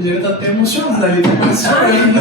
O Diego tá até emocionado ali, tá quase chorando.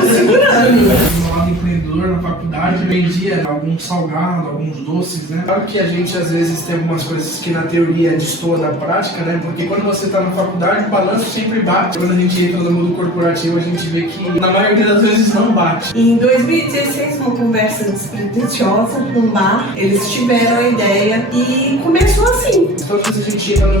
Tô segurando. No lado empreendedor, na faculdade, vendia alguns salgados, alguns doces, né? Claro que a gente às vezes tem algumas coisas que na teoria destoa da prática, né? Porque quando você tá na faculdade, o balanço sempre bate. Quando a gente entra no mundo corporativo, a gente vê que na maioria das vezes não bate. Em 2016, uma conversa despretensiosa num bar, eles tiveram a ideia e começou assim. Toda vez a gente entra no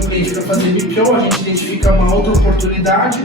cliente para fazer BPO, a gente identifica uma outra oportunidade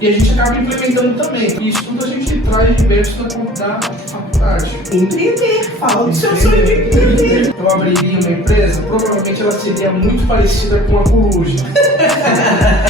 e a gente acaba implementando também. E isso tudo a gente traz de berço da faculdade. Empreender, fala do seu sonho de empreender. Eu abriria uma empresa, provavelmente ela seria muito parecida com a Coruja.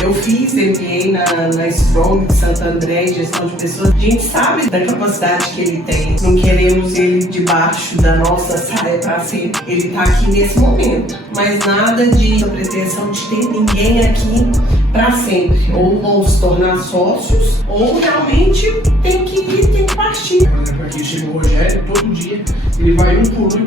Eu fiz MBA na Strong de Santo André, em gestão de pessoas. A gente sabe da capacidade que ele tem. Não queremos ele debaixo da nossa saia para sempre. Ele está aqui nesse momento. Mas nada de pretensão de ter ninguém aqui para sempre. Ou vão se tornar sócios, ou realmente tem que partir. Por exemplo, aqui chega o Rogério, todo dia, ele vai um por um e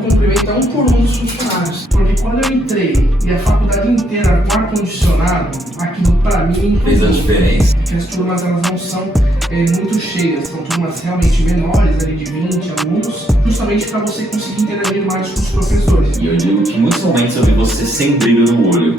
cumprimenta um por um dos funcionários. Porque quando eu entrei e a faculdade inteira com ar-condicionado, aquilo pra mim fez a diferença. Porque as turmas elas não são muito cheias, são turmas realmente menores, ali de 20 alunos, justamente para você conseguir interagir mais com os professores. E eu digo que em muitos momentos eu vi você sem brilho no olho,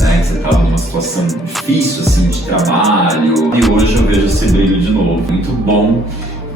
né? Que você estava numa situação difícil assim de trabalho, e hoje eu vejo esse brilho de novo. Muito bom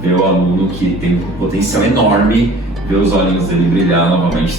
ver o aluno que tem um potencial enorme, ver os olhinhos dele brilhar novamente.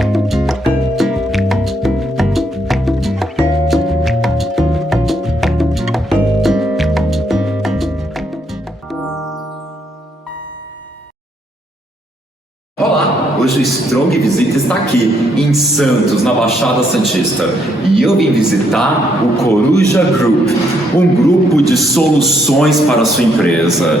Olá, hoje o Strong Visita está aqui em Santos, na Baixada Santista, e eu vim visitar o Coruja Group, um grupo de soluções para a sua empresa.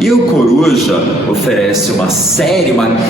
E o Coruja oferece uma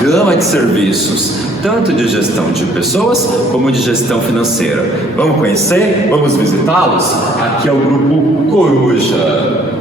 gama de serviços, tanto de gestão de pessoas como de gestão financeira. Vamos conhecer? Vamos visitá-los? Aqui é o grupo Coruja.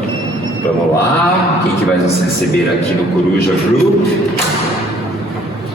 Vamos lá, quem que vai nos receber aqui no Coruja Group?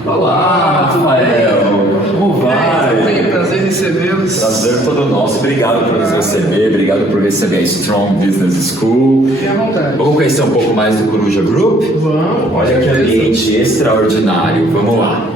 Olá, Rafael! Como vai? Prazer em recebê-los. Prazer todo nosso. Obrigado por nos receber, obrigado por receber a Strong Business School. Fique à vontade. Vamos conhecer um pouco mais do Coruja Group? Vamos. Olha que ambiente extraordinário. Vamos lá.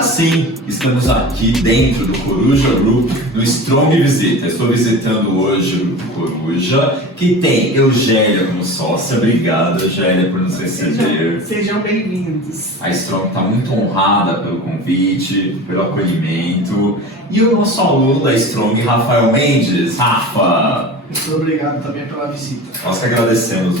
Sim, estamos aqui dentro do Coruja Group, no Strong Visita. Estou visitando hoje o Grupo Coruja, que tem Eugélia como sócia. Obrigado, Eugélia, por nos receber. Sejam bem-vindos. A Strong está muito honrada pelo convite, pelo acolhimento. E o nosso aluno da Strong, Rafael Mendes. Rafa! Muito obrigado também pela visita. Nós que agradecemos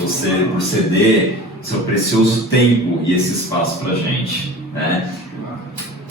você por ceder seu precioso tempo e esse espaço para a gente, né?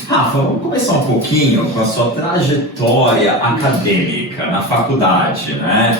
Rafa, vamos começar um pouquinho com a sua trajetória acadêmica na faculdade, né?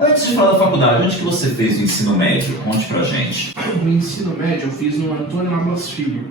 Antes de falar da faculdade, onde que você fez o ensino médio? Conte pra gente. O ensino médio eu fiz no Antônio Lablas Filho.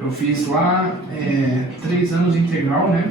Eu fiz lá 3 anos integral, né?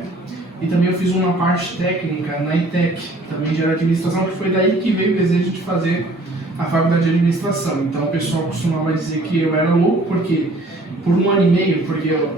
E também eu fiz uma parte técnica na ITEC, também de administração, que foi daí que veio o desejo de fazer a faculdade de administração. Então o pessoal costumava dizer que eu era louco, porque por 1 ano e meio, porque eu,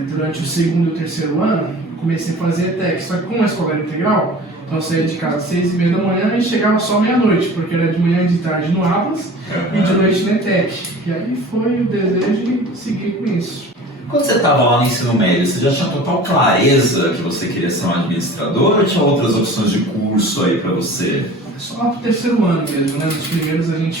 durante o 2º e o 3º ano, comecei a fazer ETEC. Só que como a escola era integral, então eu saía de casa às 6h30 da manhã e chegava só meia-noite, porque era de manhã e de tarde no Atlas e de noite no ETEC. E aí foi o desejo de seguir com isso. Quando você estava lá no ensino médio, você já tinha total clareza que você queria ser um administrador ou tinha outras opções de curso aí para você? Só lá pro 3º ano mesmo, né? Nos primeiros a gente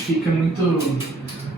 fica muito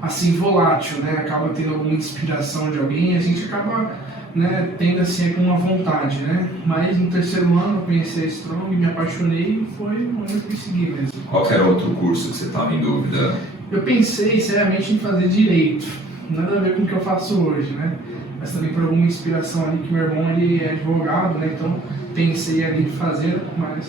assim volátil, né? Acaba tendo alguma inspiração de alguém e a gente acaba, né, tendo assim alguma vontade, né? Mas no 3º ano eu conheci a Strong, me apaixonei e foi onde eu segui mesmo. Qual que era outro curso que você estava em dúvida? Eu pensei seriamente em fazer direito, nada a ver com o que eu faço hoje, né? Mas também por alguma inspiração ali que meu irmão ele é advogado, né? Então pensei ali em fazer, mas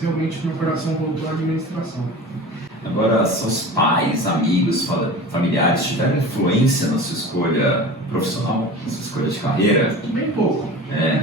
realmente meu coração voltou à administração. Agora, seus pais, amigos, familiares tiveram influência na sua escolha profissional, na sua escolha de carreira? Bem pouco,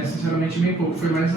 sinceramente bem pouco. Foi mais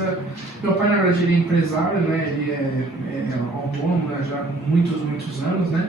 meu pai, na verdade, ele é empresário, né? Ele é autônomo, né? Já há muitos anos, né?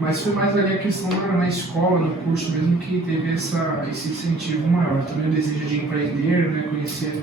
Mas foi mais ali a questão na escola, no curso mesmo, que teve esse incentivo maior. Também o desejo de empreender, né? Conhecer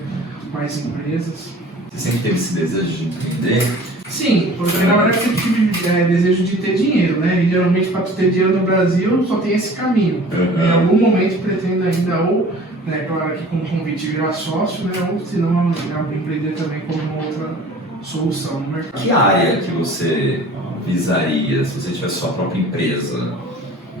mais empresas. Você sempre teve esse desejo de empreender? Sim, porque na verdade eu tive desejo de ter dinheiro, né? E geralmente para tu ter dinheiro no Brasil só tem esse caminho. Em algum momento pretendo ainda ou, né, claro que com o convite virar sócio, né? Ou se não, empreender também como uma outra solução no mercado. Que área que você visaria se você tivesse sua própria empresa?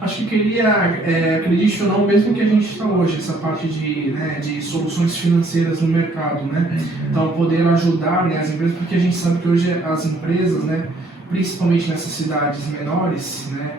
Acho que queria, acredite ou não, mesmo que a gente está hoje, essa parte de soluções financeiras no mercado, né? Então, poder ajudar, né, as empresas, porque a gente sabe que hoje as empresas, né, principalmente nessas cidades menores, né,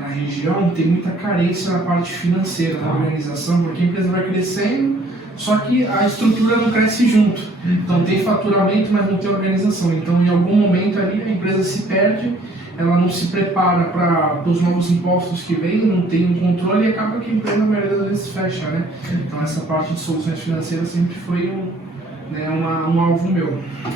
na região, tem muita carência na parte financeira, na organização, porque a empresa vai crescendo, só que a estrutura não cresce junto. Então, tem faturamento, mas não tem organização. Então, em algum momento ali, a empresa se perde, ela não se prepara para os novos impostos que vêm, não tem um controle e acaba que a empresa, na maioria das vezes, fecha, né? Então, essa parte de soluções financeiras sempre foi um alvo meu.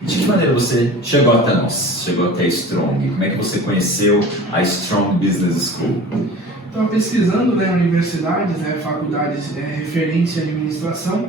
De que maneira você chegou até nós, chegou até a Strong? Como é que você conheceu a Strong Business School? Estava pesquisando, né, universidades, né, faculdades referência em administração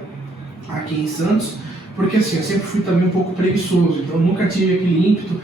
aqui em Santos, porque assim, eu sempre fui também um pouco preguiçoso, então nunca tive aquele ímpeto,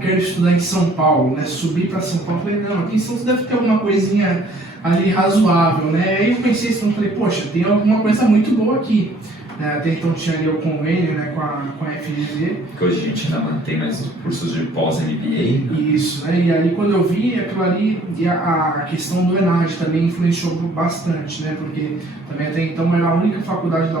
quero estudar em São Paulo, né, subir para São Paulo. Falei, não, aqui em Santos deve ter alguma coisinha ali razoável, né, aí eu pensei assim, falei, poxa, tem alguma coisa muito boa aqui. Até então tinha ali o convênio, né, com a FGV. Que hoje a gente ainda mantém mais cursos de pós-MBA. Né? Isso, né? E aí quando eu vi aquilo ali, e a questão do ENAD também influenciou bastante, né? Porque também até então era a única faculdade da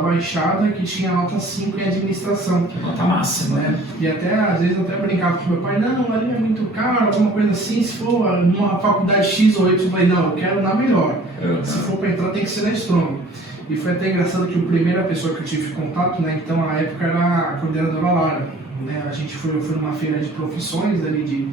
Baixada que tinha nota 5 em administração. Que nota máxima. Né? E até, às vezes, até brincava com meu pai, não, ali é muito caro, alguma coisa assim, se for numa faculdade X ou Y, eu falei, não, eu quero na melhor. Se for para entrar, tem que ser na Strong. E foi até engraçado que a primeira pessoa que eu tive contato, né, então na época era a coordenadora Lara, né, a gente foi numa feira de profissões ali,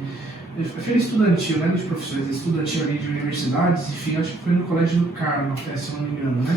feira estudantil, né, de profissões, estudantil ali de universidades, enfim, acho que foi no Colégio do Carmo, até, se eu não me engano, né.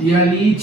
E ali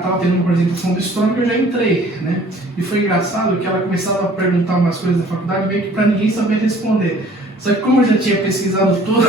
tava tendo uma apresentação do Strong que eu já entrei, né, e foi engraçado que ela começava a perguntar umas coisas da faculdade meio que pra ninguém saber responder. Só que como eu já tinha pesquisado tudo,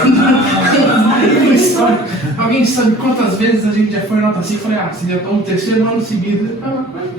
alguém sabe quantas vezes a gente já foi nota 5, eu falei, você já está no terceiro ano seguido.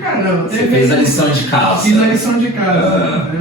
Caramba, você fez a lição de casa. Fiz a lição de casa.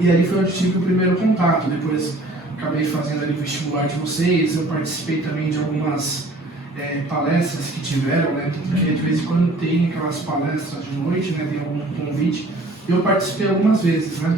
E aí foi onde tive o primeiro contato. Depois acabei fazendo ali o vestibular de vocês, eu participei também de algumas palestras que tiveram, né? Porque de vez em quando tem aquelas palestras de noite, né? Tem algum convite. E eu participei algumas vezes, né?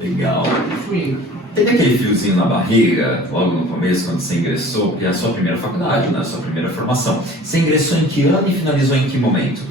Legal. E fui indo. Teve aquele fiozinho na barriga, logo no começo, quando você ingressou, porque é a sua primeira faculdade, né? A sua primeira formação. Você ingressou em que ano e finalizou em que momento?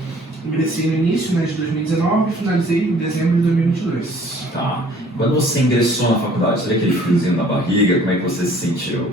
Ingressei no início, né, de 2019 e finalizei em dezembro de 2022. Tá. Quando você ingressou na faculdade, teve aquele fiozinho na barriga? Como é que você se sentiu?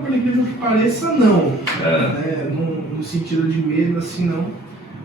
Por incrível que pareça, não. Né? No sentido de medo, assim, não.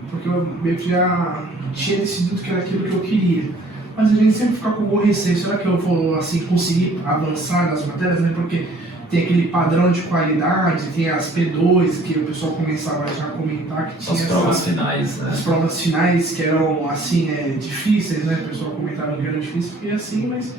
Porque eu meio que já tinha decidido que era aquilo que eu queria. Mas a gente sempre fica com algum receio, será que eu vou assim, conseguir avançar nas matérias, né? Porque tem aquele padrão de qualidade, tem as P2, que o pessoal começava já a comentar que tinha as provas finais, né? As provas finais que eram assim, difíceis, né? O pessoal comentava que eram difíceis, porque assim, mas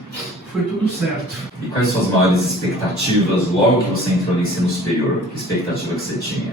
foi tudo certo. E quais são as maiores expectativas logo que você entrou no ensino superior? Que expectativa que você tinha?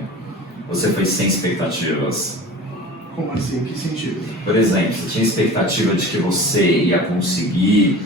Você foi sem expectativas? Como assim? Em que sentido? Por exemplo, você tinha expectativa de que você ia conseguir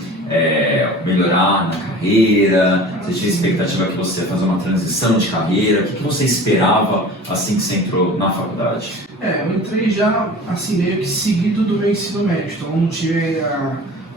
melhorar na carreira? Você tinha expectativa que você ia fazer uma transição de carreira? O que você esperava assim que você entrou na faculdade? Eu entrei já assim meio que seguido do meu ensino médio, então eu não tive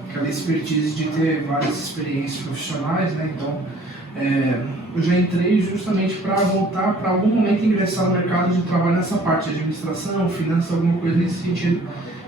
aquela expertise de ter várias experiências profissionais, né? Então eu já entrei justamente para voltar, para algum momento ingressar no mercado de trabalho nessa parte de administração, finanças, alguma coisa nesse sentido.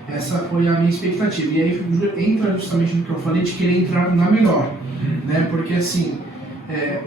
Essa foi a minha expectativa. E aí entra justamente no que eu falei de querer entrar na melhor, né? Porque assim,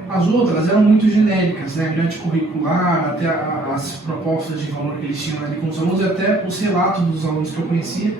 As outras eram muito genéricas, né? Grade curricular, até as propostas de valor que eles tinham ali com os alunos, e até os relatos dos alunos que eu conhecia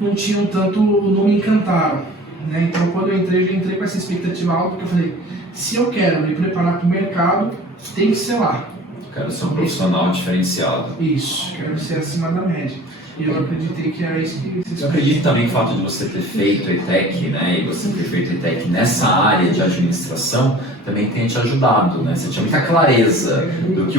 não tinham tanto, não me encantaram, né? Então quando eu já entrei com essa expectativa alta, porque eu falei, se eu quero me preparar para o mercado, tem que ser lá. Quero ser um profissional diferenciado. Isso, quero ser acima da média. E eu acreditei que era isso que vocês... Eu acredito também que o fato de você ter feito ETEC, né, e você ter feito ETEC nessa área de administração, também tenha te ajudado, né? Você tinha muita clareza do que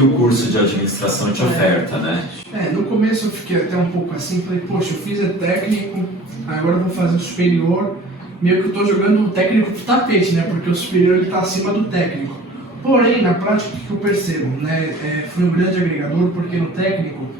o curso de administração te oferta, né? No começo eu fiquei até um pouco assim, falei, poxa, eu fiz técnico, agora eu vou fazer o superior, meio que eu estou jogando o técnico pro tapete, né? Porque o superior está acima do técnico. Porém, na prática, o que eu percebo, né? Foi um grande agregador, porque no técnico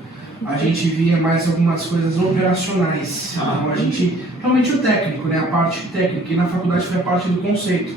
a gente via mais algumas coisas operacionais. Então a gente, realmente o técnico, né? A parte técnica, e na faculdade foi a parte do conceito.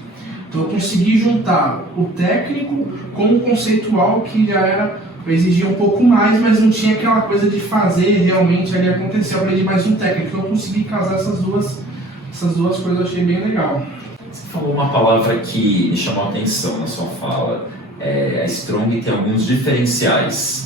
Então eu consegui juntar o técnico com o conceitual, que já era, exigia um pouco mais, mas não tinha aquela coisa de fazer realmente ali acontecer. Eu aprendi mais um técnico, então eu consegui casar essas duas coisas, eu achei bem legal. Você falou uma palavra que me chamou a atenção na sua fala. A Strong tem alguns diferenciais.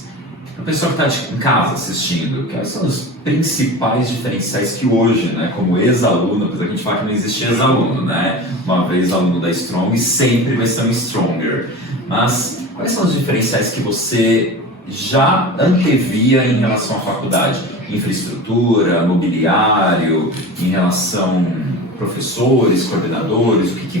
O pessoal que está em casa assistindo, quais são os principais diferenciais que hoje, né, como ex-aluno, apesar que a gente fala que não existia ex-aluno, né, uma vez aluno da Strong, sempre vai ser um Stronger. Mas quais são os diferenciais que você já antevia em relação à faculdade? Infraestrutura, mobiliário, em relação a professores, coordenadores, o que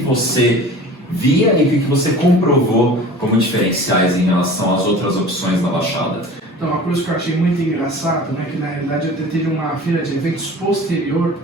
você via e o que você comprovou como diferenciais em relação às outras opções da Baixada? Então, uma coisa que eu achei muito engraçada, né, que na realidade eu até teve uma feira de eventos posterior,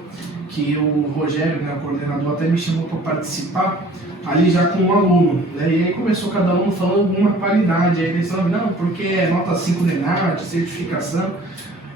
que o Rogério, né, o coordenador, até me chamou para participar, ali já com um aluno, né, e aí começou cada aluno falando alguma qualidade, aí eles falaram, não, porque é nota 5 no ENAD, certificação,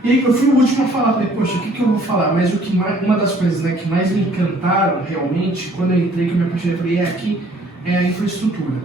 e aí eu fui o último a falar, falei, poxa, o que eu vou falar? Mas o que mais, uma das coisas, né, que mais me encantaram realmente, quando eu entrei, que eu me apaixonei, eu falei, aqui é a infraestrutura.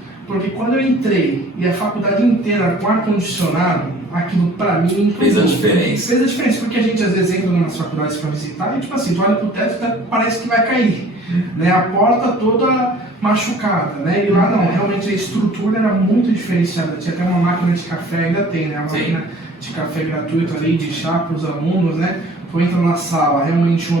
Porque quando eu entrei e a faculdade inteira com ar-condicionado, aquilo pra mim me fez a diferença. Fez a diferença, porque a gente às vezes entra nas faculdades para visitar e tipo assim, tu olha pro teto e parece que vai cair, né? A porta toda machucada, né? E lá não, realmente a estrutura era muito diferenciada. Tinha até uma máquina de café, ainda tem, né? A máquina de café gratuito ali, de chá para os alunos, né? Tu entra na sala, realmente um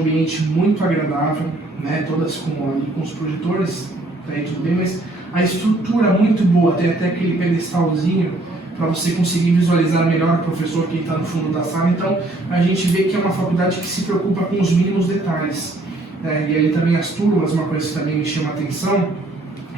ambiente muito agradável, né? Todas com os projetores, aí tudo bem, mas a estrutura muito boa, tem até aquele pedestalzinho para você conseguir visualizar melhor o professor que está no fundo da sala. Então a gente vê que é uma faculdade que se preocupa com os mínimos detalhes. E aí também as turmas, uma coisa que também me chama a atenção,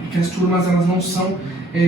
é que as turmas elas não são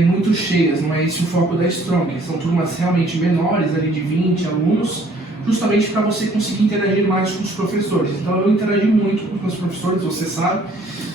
muito cheias, não é esse o foco da Strong, são turmas realmente menores, ali de 20 alunos, justamente para você conseguir interagir mais com os professores. Então eu interagi muito com os professores, você sabe,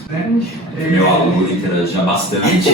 né? Meu aluno interagia bastante.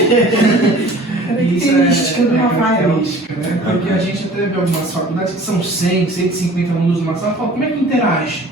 Característica do Rafael. Né? Porque a gente até vê algumas faculdades que são 100, 150 alunos numa sala, fala, como é que interage?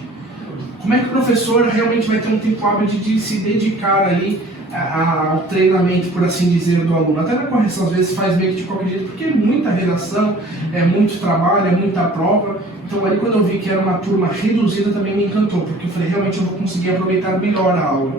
Como é que o professor realmente vai ter um tempo hábil de se dedicar ali ao treinamento, por assim dizer, do aluno? Até na correção, às vezes, faz meio que de qualquer jeito, porque é muita redação, é muito trabalho, é muita prova. Então, ali, quando eu vi que era uma turma reduzida, também me encantou, porque eu falei, realmente eu vou conseguir aproveitar melhor a aula.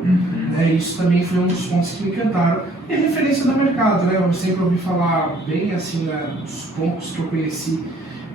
Isso também foi um dos pontos que me encantaram. E a referência do mercado, né? Eu sempre ouvi falar bem, assim, dos poucos que eu conheci,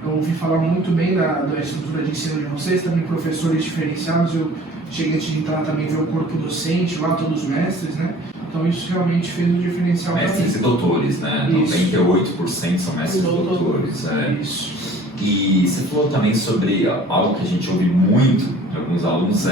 eu ouvi falar muito bem da estrutura de ensino de vocês, também professores diferenciados. Eu cheguei antes de entrar também ver o corpo docente, lá todos os mestres, né? Então isso realmente fez um diferencial. Mestres e doutores, né? Isso. 98% são mestres e doutores. Isso. E você falou também sobre algo que a gente ouve muito de alguns alunos,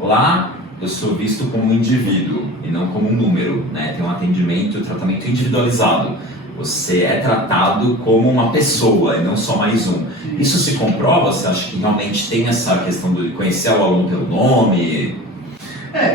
lá eu sou visto como um indivíduo e não como um número, né? Tem um atendimento e um tratamento individualizado. Você é tratado como uma pessoa e não só mais um. Isso se comprova? Você acha que realmente tem essa questão de conhecer o aluno pelo nome?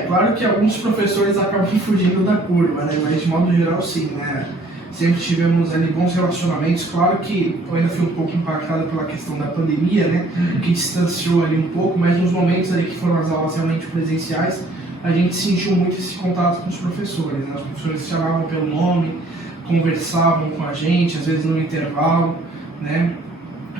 Claro que alguns professores acabam fugindo da curva, né? Mas de modo geral sim, né? Sempre tivemos ali bons relacionamentos. Claro que eu ainda fui um pouco impactado pela questão da pandemia, né? Que distanciou ali um pouco, mas nos momentos ali que foram as aulas realmente presenciais, a gente sentiu muito esse contato com os professores, né? Os professores chamavam pelo nome, conversavam com a gente, às vezes no intervalo, né?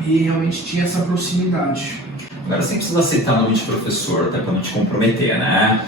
E realmente tinha essa proximidade. Agora, sem precisar aceitar nome de professor, até para não te comprometer, né?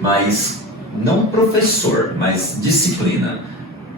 Mas não professor, mas disciplina.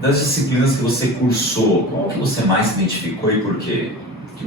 Das disciplinas que você cursou, qual que você mais se identificou e por quê?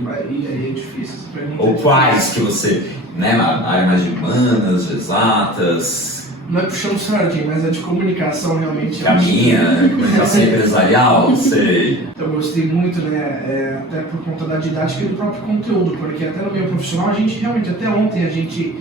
Aí é difícil essa pergunta. Ou quais que você, né, na área mais de humanas, de exatas? Não é puxando sardinha, mas a de comunicação realmente. A minha, comunicação empresarial, sei. Eu gostei muito, né, até por conta da didática e do próprio conteúdo, porque até no meio profissional a gente realmente, até ontem a gente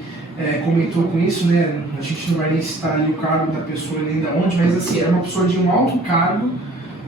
comentou com isso, né, a gente não vai nem citar ali o cargo da pessoa nem da onde, mas assim, era uma pessoa de um alto cargo,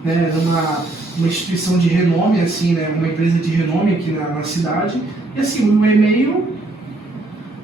né, numa instituição de renome, assim, né, uma empresa de renome aqui na cidade, e assim, o e-mail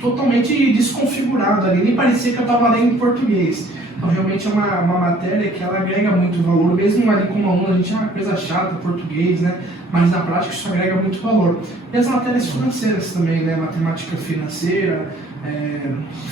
totalmente desconfigurado ali, nem parecia que eu estava lendo em português. Então realmente é uma matéria que ela agrega muito valor, mesmo ali como aluno a gente uma coisa chata, português, né? Mas na prática isso agrega muito valor. E as matérias financeiras também, né? Matemática financeira,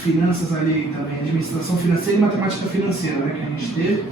finanças ali também, administração financeira e matemática financeira, né? Que a gente teve.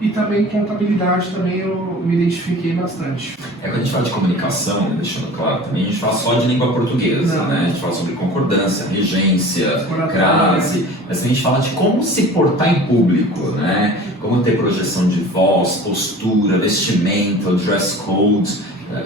E também contabilidade também eu me identifiquei bastante. Quando a gente fala de comunicação, deixando claro também, a gente fala só de língua portuguesa, né? A gente fala sobre concordância, regência, crase, mas também a gente fala de como se portar em público, né? Como ter projeção de voz, postura, vestimenta, o dress code,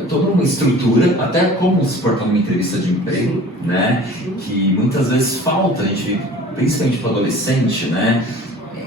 toda uma estrutura, até como se portar numa entrevista de emprego, né? Que muitas vezes falta, a gente, principalmente para o adolescente, né?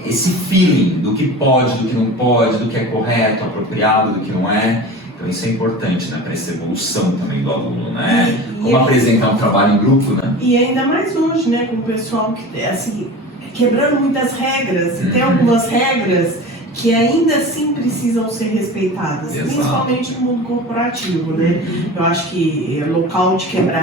Esse feeling do que pode, do que não pode, do que é correto, apropriado, do que não é. Então isso é importante, né, para essa evolução também do aluno, né? Como apresentar um trabalho em grupo, né? E ainda mais hoje, né, com o pessoal que, assim, quebrando muitas regras, tem algumas regras que ainda assim precisam ser respeitadas, principalmente no mundo corporativo, né? Eu acho que local de quebrar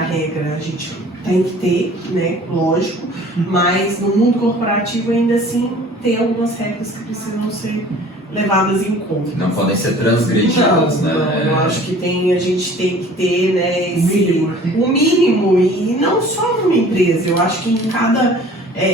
regra a gente tem que ter, né, lógico, mas no mundo corporativo ainda assim tem algumas regras que precisam ser levadas em conta. Não podem ser transgredidas, né? Não, eu acho que a gente tem que ter, né, o mínimo, e não só numa empresa, eu acho que em cada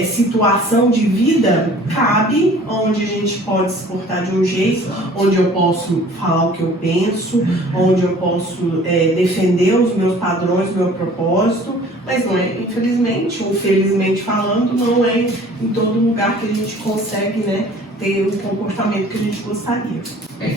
situação de vida cabe onde a gente pode se portar de um jeito, onde eu posso falar o que eu penso, onde eu posso defender os meus padrões, meu propósito, mas não é, infelizmente ou felizmente falando, não é em todo lugar que a gente consegue, né, ter o comportamento que a gente gostaria.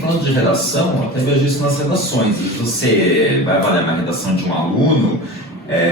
Falando de redação, até vejo isso nas redações. Você vai avaliar uma redação de um aluno,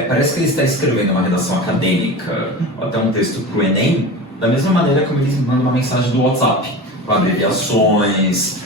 parece que ele está escrevendo uma redação acadêmica, ou até um texto para o Enem, da mesma maneira como ele manda uma mensagem do WhatsApp, com abreviações,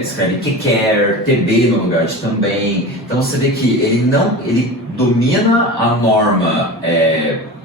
escreve que quer, TB no lugar de também. Então você vê que ele domina a norma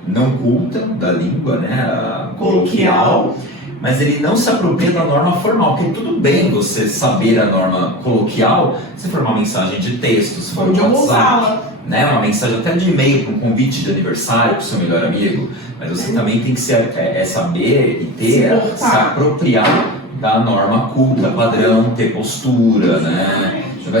não culta da língua, né, a coloquial, mas ele não se apropria da norma formal, porque tudo bem você saber a norma coloquial, se for uma mensagem de texto, se for um WhatsApp, né, uma mensagem até de e-mail com um convite de aniversário para o seu melhor amigo, mas você também tem que saber e se apropriar da norma culta, padrão, ter postura, né? Você vai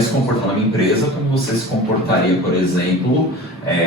se comportar numa empresa como você se comportaria, por exemplo,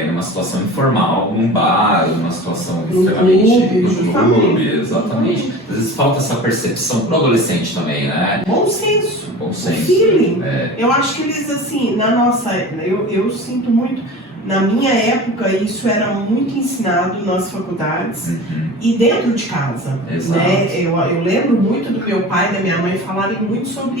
numa situação informal, num bar, numa situação extremamente no clube, exatamente. Às vezes falta essa percepção para o adolescente também, né? Bom senso. Bom senso. Feeling. Eu acho que eles, assim, na nossa, eu sinto muito, na minha época isso era muito ensinado nas faculdades e dentro de casa. Né? Eu lembro muito do meu pai e da minha mãe falarem muito sobre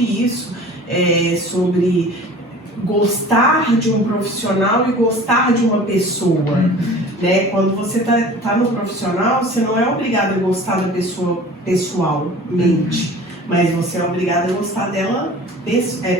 isso, sobre gostar de um profissional e gostar de uma pessoa. Né? Quando você tá no profissional, você não é obrigado a gostar da pessoa pessoalmente, mas você é obrigado a gostar dela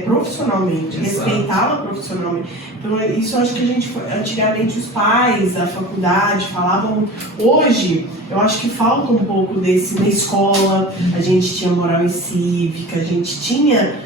profissionalmente, respeitá-la profissionalmente. Então isso eu acho que antigamente os pais da faculdade falavam. Hoje eu acho que falta um pouco desse na escola. A gente tinha moral e cívica, a gente tinha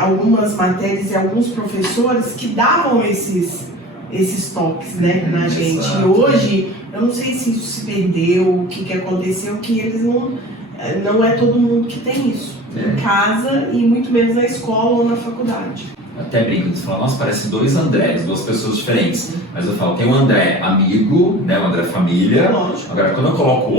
algumas matérias e alguns professores que davam esses toques, né, na gente. E hoje eu não sei se isso se perdeu, o que aconteceu, que eles não é todo mundo que tem isso em casa e muito menos na escola ou na faculdade. Até brinco, você fala, nossa, parece dois Andrés, duas pessoas diferentes. Mas eu falo, tem o André amigo, né, o André família. Lógico. Agora, quando eu coloco o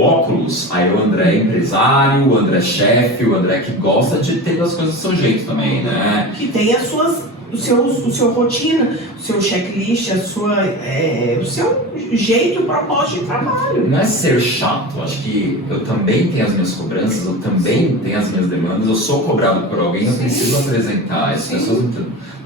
óculos, aí o André empresário, o André chefe, o André que gosta de ter as coisas do seu jeito também, né? Que tem as suas o seu rotina, o seu checklist, o seu jeito, propósito de trabalho. Não é ser chato, acho que eu também tenho as minhas cobranças, eu também tenho as minhas demandas, eu sou cobrado por alguém, eu preciso apresentar, as pessoas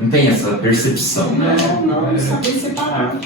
não têm essa percepção, né? Não, saber separar.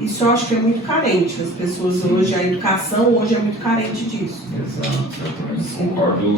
Isso eu acho que é muito carente. As pessoas hoje, a educação hoje é muito carente disso. Exato, eu também concordo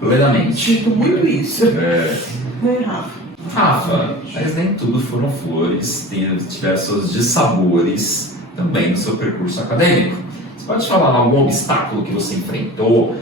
plenamente. Sinto muito isso. Né, Rafa? Rafa, mas nem tudo foram flores, tiveram seus dissabores também no seu percurso acadêmico. Você pode falar algum obstáculo que você enfrentou,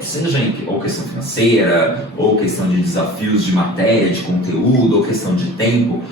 seja ou questão financeira, ou questão de desafios de matéria, de conteúdo, ou questão de tempo?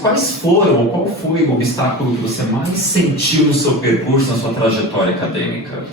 Quais foram, ou qual foi o obstáculo que você mais sentiu no seu percurso, na sua trajetória acadêmica?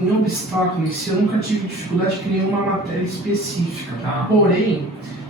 Em obstáculo em si, eu nunca tive dificuldade com nenhuma matéria específica. Porém,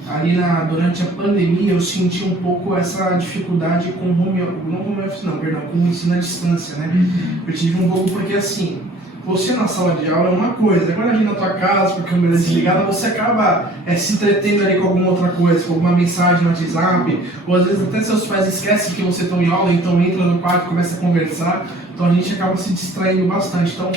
ali durante a pandemia, eu senti um pouco essa dificuldade com com o ensino à distância, né? Eu tive um pouco porque, assim, você na sala de aula é uma coisa, agora ali na tua casa, com a câmera desligada, você acaba se entretendo ali com alguma outra coisa, com alguma mensagem no WhatsApp, ou às vezes até seus pais esquecem que você está em aula, então entra no quarto e começa a conversar, então a gente acaba se distraindo bastante. Então,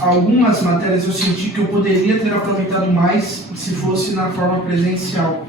algumas matérias eu senti que eu poderia ter aproveitado mais se fosse na forma presencial.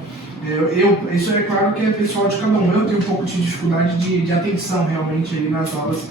Isso é claro que é pessoal de cada um. Eu tenho um pouco de dificuldade de atenção realmente ali nas aulas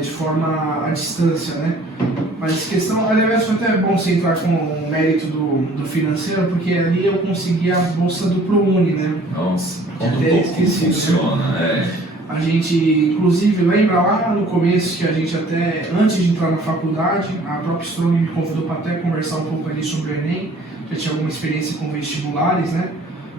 de forma à distância, né? Mas aliás, foi até bom você entrar com o mérito do financeiro, porque ali eu consegui a bolsa do ProUni, né? Nossa, como funciona, né? A gente, inclusive, lembra lá no começo que a gente até, antes de entrar na faculdade, a própria Strong me convidou para até conversar um pouco ali sobre o Enem, já tinha alguma experiência com vestibulares, né?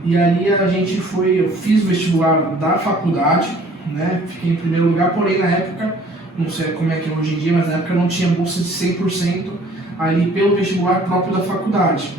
E ali eu fiz o vestibular da faculdade, né? Fiquei em primeiro lugar, porém na época, não sei como é que é hoje em dia, mas na época eu não tinha bolsa de 100% ali pelo vestibular próprio da faculdade.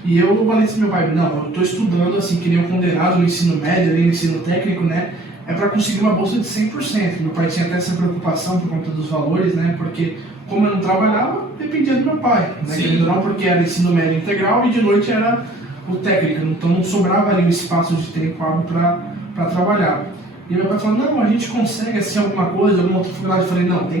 E eu falei assim, meu pai, não, eu estou estudando assim, que nem um condenado no ensino médio, ali no ensino técnico, né? É para conseguir uma bolsa de 100%. Meu pai tinha até essa preocupação por conta dos valores, né? Porque como eu não trabalhava, dependia do meu pai, né? Não, porque era ensino médio integral e de noite era o técnico, então não sobrava ali um espaço de tempo para trabalhar. E meu pai falou, não, a gente consegue assim alguma coisa, alguma outra faculdade. Eu falei, não, tem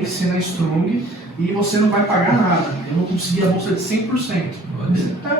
que ser na Strong e você não vai pagar nada. Eu vou conseguir a bolsa de 100%.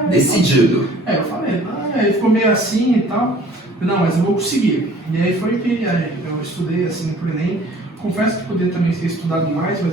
Decidido. Eu falei, ele ficou meio assim e tal. Não, mas eu vou conseguir. E aí foi que eu estudei assim pro Enem. Confesso que poderia também ter estudado mais, mas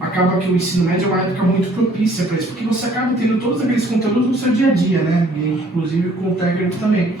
acaba que o ensino médio é uma época muito propícia para isso, porque você acaba tendo todos aqueles conteúdos no seu dia a dia, né? E, inclusive com o técnico também.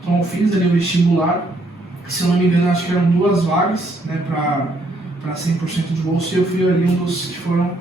Então eu fiz ali o vestibular, se eu não me engano, acho que eram 2 vagas, né, para 100% de bolsa, e eu fui ali um dos que foram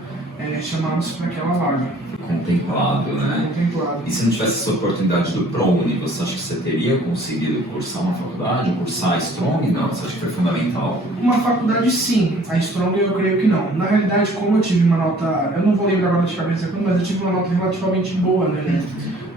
chamados para aquela vaga. Contemplado, né? Contemplado. E se não tivesse essa oportunidade do ProUni, você acha que você teria conseguido cursar uma faculdade, cursar a Strong? Não, você acha que foi fundamental? Uma faculdade sim, a Strong eu creio que não. Na realidade, como eu tive uma nota, eu não vou lembrar agora de cabeça, mas eu tive uma nota relativamente boa, né?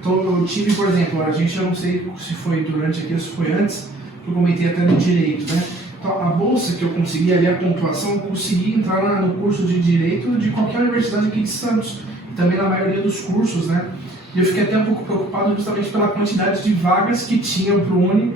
Então eu tive, por exemplo, a gente, eu não sei se foi durante aqui ou se foi antes, que eu comentei até no Direito, né? Então, a bolsa que eu consegui ali, a pontuação, eu consegui entrar no curso de Direito de qualquer universidade aqui de Santos, também na maioria dos cursos, né? E eu fiquei até um pouco preocupado justamente pela quantidade de vagas que tinham para o Uni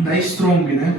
da Strong, né?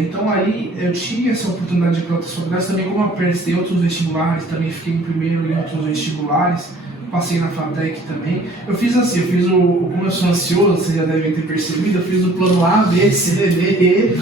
Então ali eu tinha essa oportunidade de ir para outras faculdades, também como eu prestei outros vestibulares, também fiquei em primeiro em outros vestibulares, passei na FATEC também. Eu fiz como eu sou ansioso, vocês já devem ter percebido, eu fiz o plano A, B, C, D, E.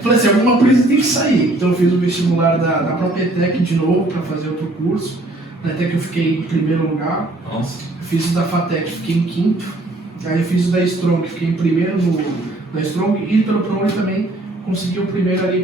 Falei assim, alguma coisa tem que sair. Então eu fiz o vestibular da própria ETEC de novo para fazer outro curso. Da ETEC eu fiquei em primeiro lugar. Nossa. Fiz o da FATEC, fiquei em quinto. Aí eu fiz o da Strong, fiquei em primeiro da Strong, e pelo ProUni também consegui o primeiro ali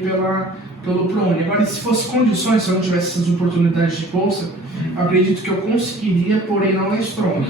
pelo ProUni. Agora, se fosse condições, se eu não tivesse essas oportunidades de bolsa, acredito que eu conseguiria, porém não na Strong.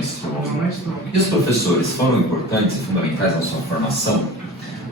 E os professores foram importantes e fundamentais na sua formação?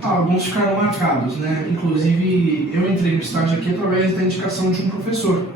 Alguns ficaram marcados, né? Inclusive, eu entrei no estágio aqui através da indicação de um professor,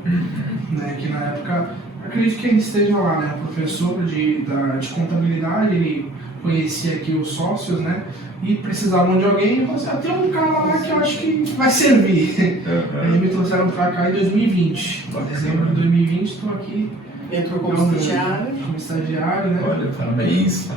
né? Que na época, acredito que ainda esteja lá, né? O professor de contabilidade, ele conhecia aqui os sócios, né? E precisavam de alguém, e falou assim, tem um cara lá que eu acho que vai servir. Eles me trouxeram para cá em 2020, em dezembro de 2020, estou aqui Entrou como estagiário. Como estagiário, né? Olha, parabéns,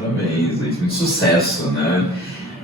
muito sucesso, né?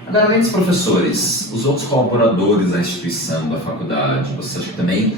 Agora, além dos professores, os outros colaboradores da instituição, da faculdade, você acha que também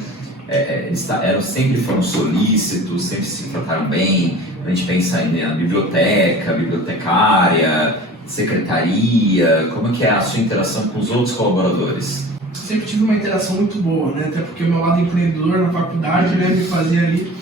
sempre foram solícitos, sempre se trataram bem? A gente pensa na biblioteca, bibliotecária, secretaria, como que é a sua interação com os outros colaboradores? Sempre tive uma interação muito boa, né? Até porque o meu lado empreendedor na faculdade, né, me fazia ali,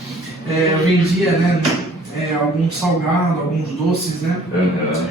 eu vendia, né, alguns salgados, alguns doces, né,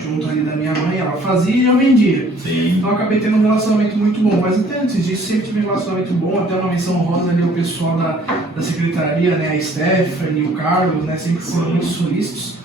junto ali da minha mãe, ela fazia e eu vendia. Sim. Então eu acabei tendo um relacionamento muito bom, mas até antes disso sempre tive um relacionamento bom, até uma menção rosa ali o pessoal da secretaria, né, a Stephanie, o Carlos, né, sempre foram muito solícitos.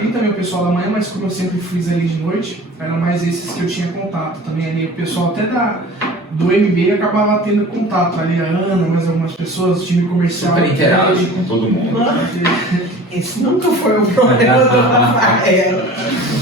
Tem também o pessoal da manhã, mas como eu sempre fiz ali de noite, eram mais esses que eu tinha contato. Também ali o pessoal até do MBA acabava tendo contato ali, a Ana, mais algumas pessoas, o time comercial. Super interage com todo mundo. Esse nunca foi o problema do Rafael.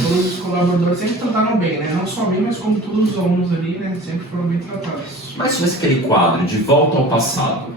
Todos os colaboradores sempre trataram bem, né? Não só a mim, mas como todos os alunos ali, né? Sempre foram bem tratados. Mas se tivesse aquele quadro de volta ao passado,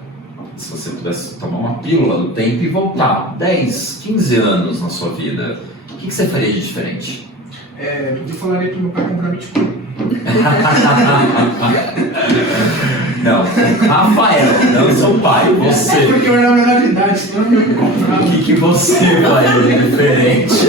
se você pudesse tomar uma pílula do tempo e voltar 10, 15 anos na sua vida, o que você faria de diferente? Eu falaria pro meu pai comprar Bitcoin. Não, Rafael, não seu pai, você. Porque eu era menor de idade, senão eu ia comprar. O que você faria de diferente?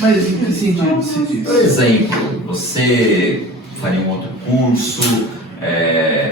Mas assim, você diz. Por exemplo, você faria um outro curso,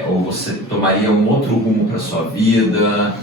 ou você tomaria um outro rumo para sua vida?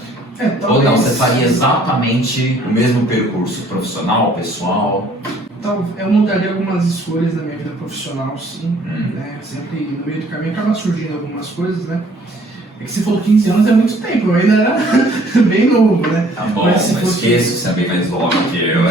Ou não, você faria exatamente o mesmo percurso profissional, pessoal? Então, eu mudaria algumas escolhas da minha vida profissional, sim. Né? Sempre no meio do caminho acaba surgindo algumas coisas, né? É que se for 15 anos é muito tempo, eu ainda era bem novo, né? Tá bom, mas esqueço, você é bem mais novo que eu,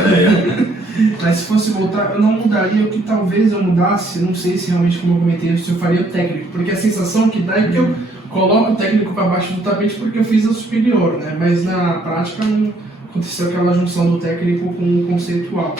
Mas se fosse voltar, eu não mudaria. O que talvez eu mudasse, não sei se realmente, como eu comentei, se eu faria o técnico, porque a sensação que dá é que eu coloco o técnico para baixo do tapete porque eu fiz a superior, né? Mas na prática não aconteceu aquela junção do técnico com o conceitual.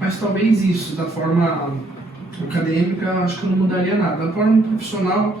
Mas talvez isso, da forma acadêmica, acho que eu não mudaria nada. Da forma profissional,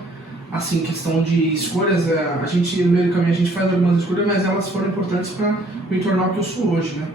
assim, questão de escolhas, a gente, no meio do caminho, a gente faz algumas escolhas, mas elas foram importantes para me tornar o que eu sou hoje, né?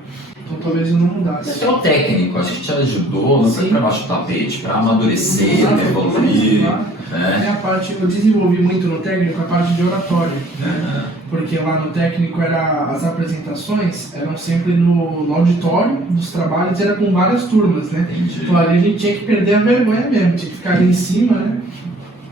Então talvez eu não mudasse. Até o técnico, acho que te ajudou, não foi para baixo do tapete, para amadurecer, evoluir. A parte, eu desenvolvi muito no técnico a parte de oratório, né? Porque lá no técnico as apresentações eram sempre no auditório dos trabalhos, era com várias turmas, né? Entendi. Então ali a gente tinha que perder a vergonha mesmo, tinha que ficar ali em cima, né?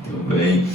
Tudo bem.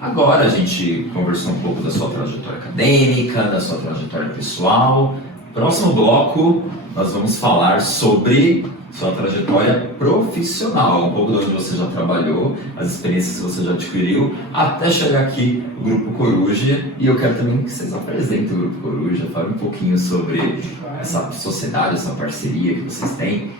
Agora a gente conversou um pouco da sua trajetória acadêmica, da sua trajetória pessoal. Próximo bloco, nós vamos falar sobre sua trajetória profissional, um pouco de onde você já trabalhou, as experiências que você já adquiriu, até chegar aqui o Grupo Coruja. E eu quero também que vocês apresentem o Grupo Coruja, falem um pouquinho sobre essa sociedade, essa parceria que vocês têm.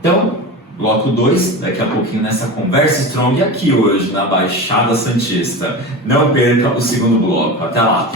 Então, bloco 2, daqui a pouquinho nessa Conversa Strong aqui hoje na Baixada Santista. Não perca o segundo bloco. Até lá!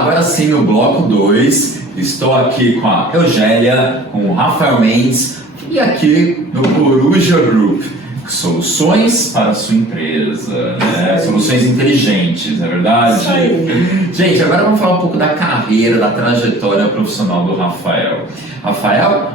Agora sim, no bloco 2, estou aqui com a Eugélia, com o Rafael Mendes e aqui no Coruja Group. Soluções para a sua empresa, né? Soluções inteligentes, não é verdade? Isso aí. Gente, agora vamos falar um pouco da carreira, da trajetória profissional do Rafael. Rafael,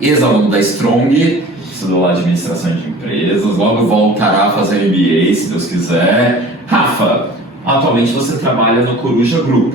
ex-aluno da Strong, estudou lá administração de empresas, logo voltará a fazer MBA, se Deus quiser. Rafa, atualmente você trabalha no Coruja Group.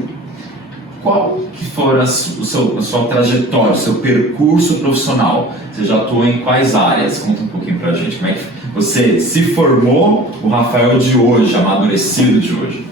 Qual que for a sua trajetória, o seu percurso profissional? Você já atua em quais áreas? Conta um pouquinho pra gente. Como é que você se formou, o Rafael de hoje, amadurecido de hoje?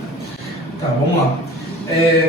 Tá, vamos lá.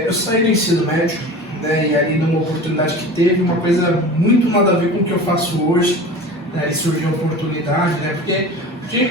Eu saí do ensino médio, né, e ali numa oportunidade que teve, uma coisa muito nada a ver com o que eu faço hoje, né, e surgiu a oportunidade, né, porque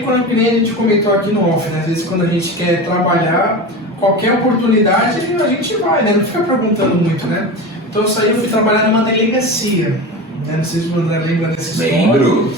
quando a gente comentou aqui no off, né, às vezes quando a gente quer trabalhar, qualquer oportunidade a gente vai, né? Não fica perguntando muito, né? Então eu fui trabalhar numa delegacia, né? Não sei se o André lembra dessa história. Lembro.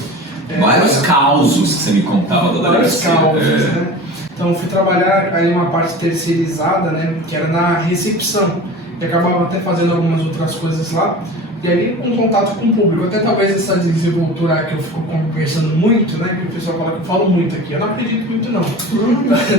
Vários causos que você me contava da Vários delegacia. causos, né? Então eu fui trabalhar aí uma parte terceirizada, né? Que era na recepção. E acabava até fazendo algumas outras coisas lá. E ali com contato com o público. Até talvez essa desenvoltura que eu fico conversando muito, né? Que o pessoal fala que eu falo muito aqui. Eu não acredito muito não.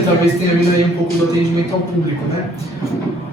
Talvez tenha vindo aí um pouco do atendimento ao público, né?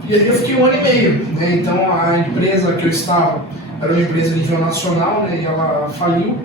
E aí eu fiquei 1 ano e meio, né? Então a empresa que eu estava era uma empresa a nível nacional, né? E ela faliu,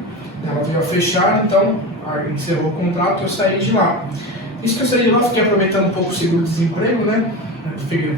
ela veio a fechar, então encerrou o contrato e eu saí de lá. Isso que eu saí de lá, fiquei aproveitando um pouco o seguro-desemprego, né?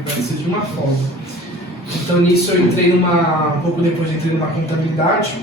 Preciso de uma folga. Então nisso eu entrei um pouco depois eu entrei numa contabilidade,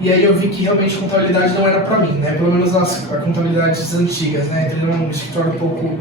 e aí eu vi que realmente contabilidade não era para mim, né? Pelo menos as contabilidades antigas, né? Entrei num escritório um pouco,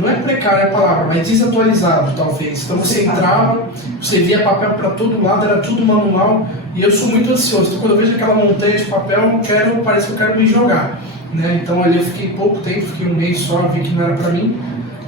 não é precário a palavra, mas desatualizado talvez. Então você entrava, você via papel para todo lado, era tudo manual, e eu sou muito ansioso. Então quando eu vejo aquela montanha de papel, parece que eu quero me jogar, né? Então ali eu fiquei pouco tempo, fiquei 1 mês só, vi que não era para mim.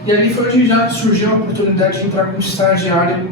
E ali foi onde já surgiu a oportunidade de entrar como estagiário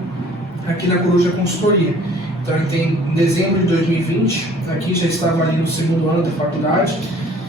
aqui na Coruja Consultoria. Então em dezembro de 2020, aqui já estava ali no 2º ano da faculdade,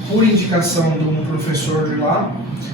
por indicação de um professor de lá.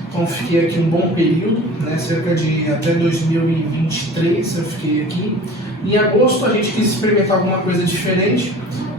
Então fiquei aqui um bom período, né, cerca de até 2023 eu fiquei aqui. Em agosto a gente quis experimentar alguma coisa diferente,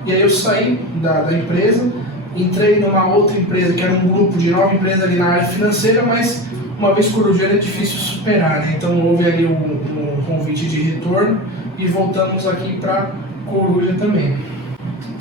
e aí eu saí da empresa, entrei numa outra empresa que era um grupo de 9 empresas ali na área financeira, mas uma vez corujeiro é difícil superar, né? Então houve ali um convite de retorno e voltamos aqui para Coruja também.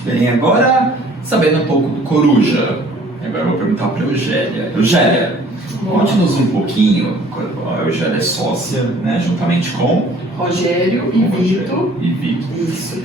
Bem, agora sabendo um pouco do Coruja, agora eu vou perguntar para a Eugélia. Eugélia, conte-nos um pouquinho. A Eugélia é sócia, né, juntamente com Rogério e Vitor. Isso.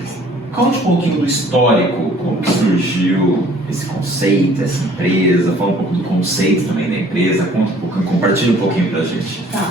Conte um pouquinho do histórico, como que surgiu esse conceito, essa empresa, fala um pouco do conceito também da empresa, conta um pouquinho, compartilha um pouquinho pra gente. Tá,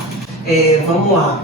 vamos lá.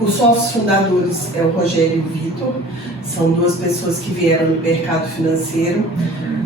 Os sócios fundadores é o Rogério e o Vitor, são 2 pessoas que vieram do mercado financeiro,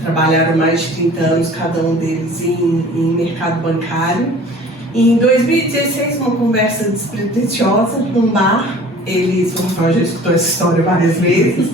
trabalharam mais de 30 anos cada um deles em mercado bancário. Em 2016, uma conversa despretensiosa num bar, o Rafael já escutou essa história várias vezes.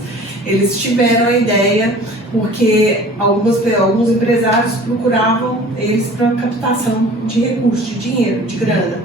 Eles tiveram a ideia porque alguns empresários procuravam eles para captação de recursos, de dinheiro, de grana.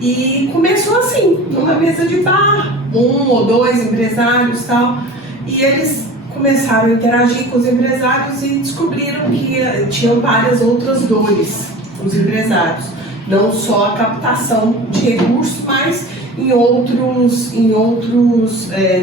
E começou assim, numa mesa de bar, 1 ou 2 empresários e tal. E eles começaram a interagir com os empresários e descobriram que tinham várias outras dores os empresários. Não só a captação de recursos, mas em outros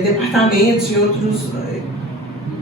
departamentos, em outros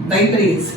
da empresa,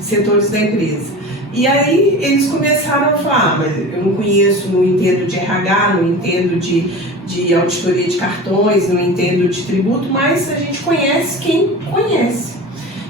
setores da empresa. E aí eles começaram a falar, mas eu não conheço, não entendo de RH, não entendo de auditoria de cartões, não entendo de tributo, mas a gente conhece quem conhece.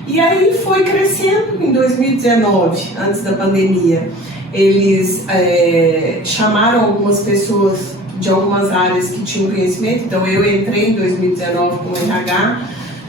E aí foi crescendo. Em 2019, antes da pandemia, eles chamaram algumas pessoas de algumas áreas que tinham conhecimento. Então eu entrei em 2019 com RH,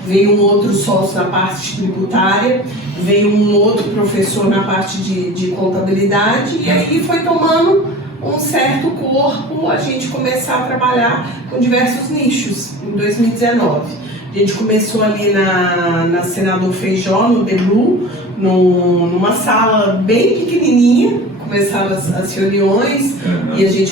veio um outro sócio na parte tributária, veio um outro professor na parte de contabilidade, e aí foi tomando um certo corpo a gente começar a trabalhar com diversos nichos em 2019. A gente começou ali na Senador Feijó, no The Blue, numa sala bem pequenininha. Começaram as reuniões e a gente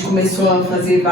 começou a fazer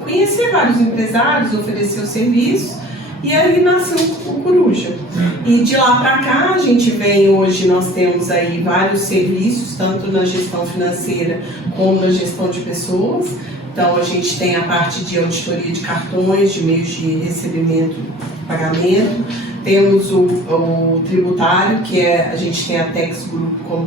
conhecer vários empresários, oferecer o serviço, e aí nasceu o Coruja. E de lá para cá a gente hoje nós temos aí vários serviços, tanto na gestão financeira como na gestão de pessoas. Então a gente tem a parte de auditoria de cartões, de meios de recebimento e pagamento. Temos o tributário, que a gente tem a Tex Group como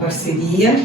parceria.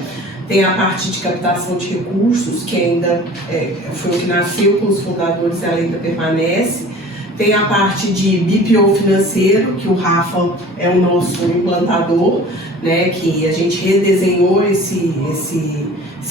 Tem a parte de captação de recursos, que ainda foi o que nasceu com os fundadores e ainda permanece. Tem a parte de BPO financeiro, que o Rafa é o nosso implantador, né, que a gente redesenhou esse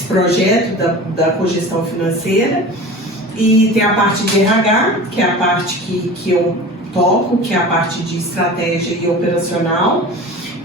projeto da cogestão financeira. E tem a parte de RH, que é a parte que eu toco, que é a parte de estratégia e operacional.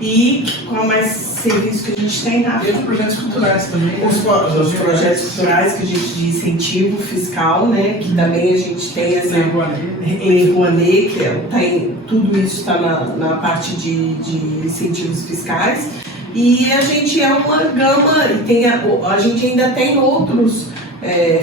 E qual mais serviço que a gente tem, Rafa? E os projetos culturais também. Os projetos culturais que a gente de incentivo fiscal, né? Que também a gente tem essa Lei Rouanet, que tudo isso está na parte de incentivos fiscais. E a gente é uma gama, e a gente ainda tem outros,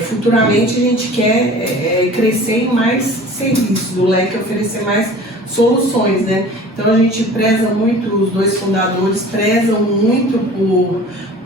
futuramente a gente quer crescer em mais serviços, o leque oferecer mais soluções, né? Então a gente preza muito, os dois fundadores prezam muito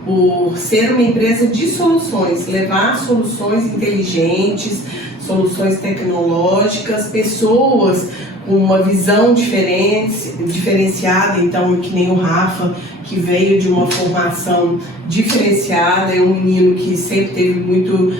por ser uma empresa de soluções, levar soluções inteligentes, soluções tecnológicas, pessoas com uma visão diferenciada, então que nem o Rafa, que veio de uma formação diferenciada, é um menino que sempre teve muito,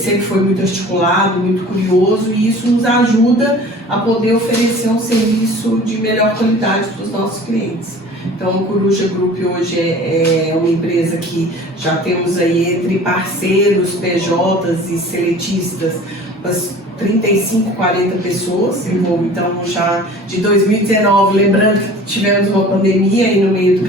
sempre foi muito articulado, muito curioso, e isso nos ajuda a poder oferecer um serviço de melhor qualidade para os nossos clientes. Então, o Coruja Group hoje é uma empresa que já temos aí entre parceiros, PJs e seletistas, umas 35, 40 pessoas. Então, já de 2019, lembrando que tivemos uma pandemia aí no meio do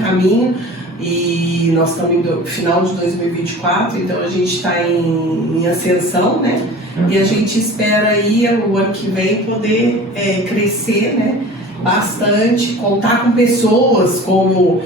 caminho, e nós estamos no final de 2024, então a gente está em ascensão, né? E a gente espera aí, o ano que vem, poder crescer, né? Bastante, contar com pessoas como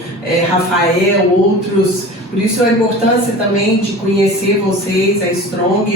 Rafael, outros. Por isso a importância também de conhecer vocês, a Strong.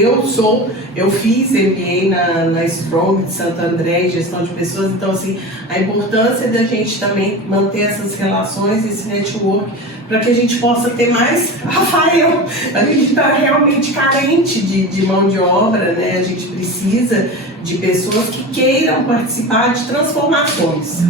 Eu fiz MBA na Strong de Santo André, gestão de pessoas, então assim, a importância da gente também manter essas relações, esse network, para que a gente possa ter mais Rafael. A gente está realmente carente de mão de obra, né? A gente precisa de pessoas que queiram participar de transformações.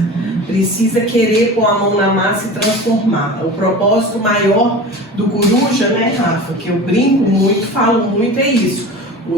Precisa querer pôr a mão na massa e transformar. O propósito maior do Coruja, né, Rafa, que eu brinco muito, falo muito, é isso.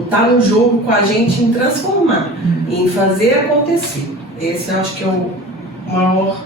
Tá no jogo com a gente em transformar, em fazer acontecer. Esse eu acho que é o maior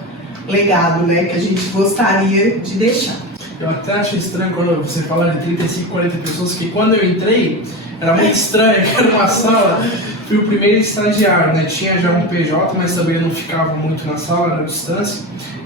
legado, né, que a gente gostaria de deixar. Eu até acho estranho quando você fala de 35, 40 pessoas, que quando eu entrei, era muito estranho, era uma sala, fui o primeiro estagiário, né? Tinha já um PJ, mas também não ficava muito na sala, na distância.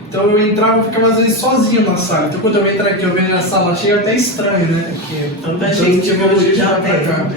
Então eu entrava e ficava às vezes sozinho na sala. Então quando eu entrar aqui, eu vejo a sala cheia, até estranho, né? Porque tanta gente já pra cá.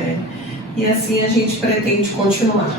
E assim a gente pretende continuar.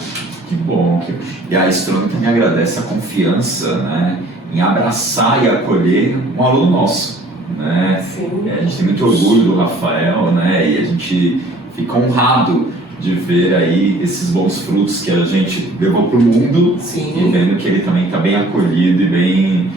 Que bom. E a Strong também agradece a confiança, né, em abraçar e acolher um aluno nosso, né? Sim. A gente tem muito orgulho do Rafael, né? E a gente fica honrado de ver aí esses bons frutos que a gente levou para o mundo. Sim. E vendo que ele também está bem acolhido e bem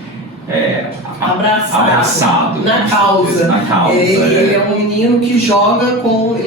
abraçado na causa. Na causa. Ele é um menino que joga com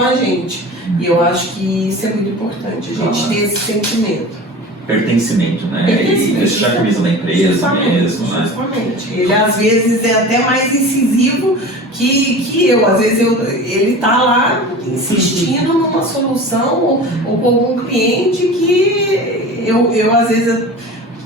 a gente. E eu acho que isso é muito importante, a gente ter esse sentimento. Pertencimento, né? E vestir a camisa da empresa mesmo, né? Justamente. Ele às vezes é até mais incisivo que eu. Às vezes ele tá lá insistindo numa solução ou com algum cliente que eu às vezes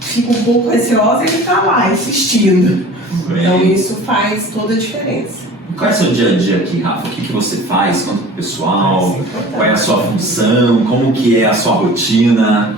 fico um pouco receosa e ele tá lá insistindo. Então isso faz toda a diferença. Qual é o seu dia a dia aqui, Rafa? O que você faz? Conta pro pessoal? Qual é a sua função? Como que é a sua rotina?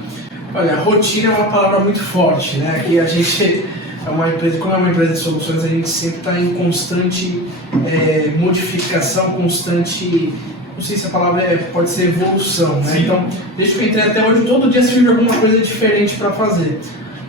Olha, rotina é uma palavra muito forte, né? Aqui a gente é uma empresa, como é uma empresa de soluções, a gente sempre está em constante modificação, constante, não sei se a palavra pode ser evolução, né? Sim. Então, desde que eu entrei até hoje, todo dia surge alguma coisa diferente para fazer.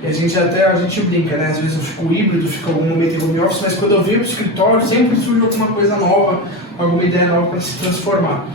E a gente brinca, né? Às vezes eu fico híbrido, fico algum momento em home office, mas quando eu venho para o escritório, sempre surge alguma coisa nova, alguma ideia nova para se transformar.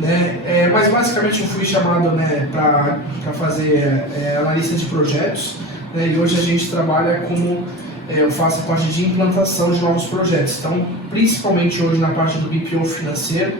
Né? Mas basicamente eu fui chamado, né, para fazer analista de projetos, né? E hoje a gente trabalha como eu faço a parte de implantação de novos projetos. Então, principalmente hoje na parte do BPO financeiro,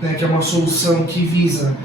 né, que é uma solução que visa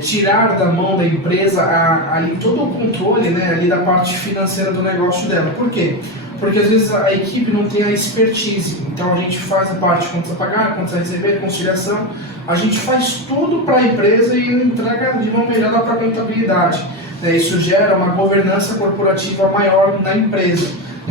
tirar da mão da empresa ali todo o controle, né, ali da parte financeira do negócio dela. Por quê? Porque às vezes a equipe não tem a expertise. Então a gente faz a parte de contas a pagar, contas a receber, conciliação. A gente faz tudo para a empresa e entrega de uma melhor para a contabilidade. Isso gera uma governança corporativa maior na empresa.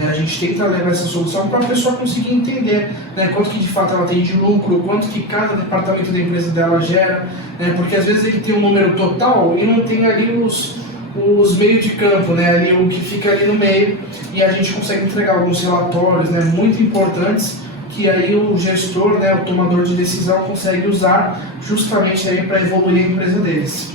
A gente tenta levar essa solução para a pessoa conseguir entender, né, quanto que de fato ela tem de lucro, quanto que cada departamento da empresa dela gera, né, porque às vezes ele tem um número total e não tem ali os meios de campo, né, ali, o que fica ali no meio, e a gente consegue entregar alguns relatórios, né, muito importantes, que aí o gestor, né, o tomador de decisão consegue usar justamente aí para evoluir a empresa deles.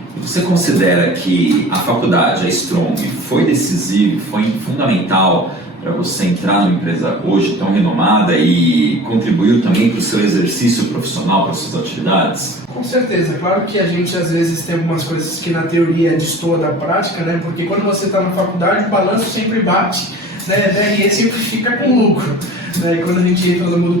Você considera que a faculdade, a Strong, foi decisiva, foi fundamental para você entrar numa empresa hoje tão renomada e contribuiu também para o seu exercício profissional, para as suas atividades? Com certeza, claro que a gente às vezes tem algumas coisas que na teoria destoa da prática, né? Porque quando você está na faculdade, o balanço sempre bate, né? DRE sempre fica com lucro. Né? E quando a gente entra no mundo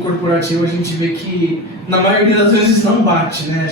corporativo, a gente vê que na maioria das vezes não bate, né?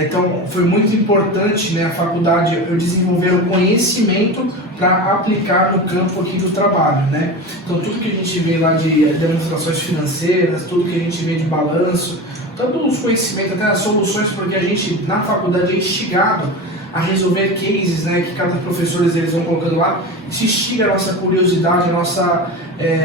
Então foi muito importante, né, a faculdade eu desenvolver o conhecimento para aplicar no campo aqui do trabalho, né? Então tudo que a gente vê lá de demonstrações financeiras, tudo que a gente vê de balanço, tanto os conhecimentos, até as soluções, porque a gente na faculdade é instigado a resolver cases, né, que cada professor eles vão colocando lá, isso instiga a nossa curiosidade, a nossa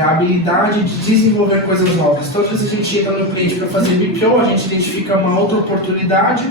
habilidade de desenvolver coisas novas. Então, às vezes a gente entra no cliente para fazer BPO, a gente identifica uma outra oportunidade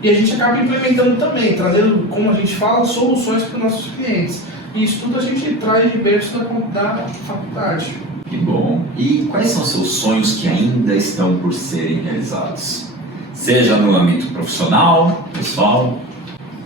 e a gente acaba implementando também, trazendo, como a gente fala, soluções para os nossos clientes. E isso tudo a gente traz de berço da faculdade. Que bom. E quais são seus sonhos que ainda estão por serem realizados? Seja no âmbito profissional, pessoal?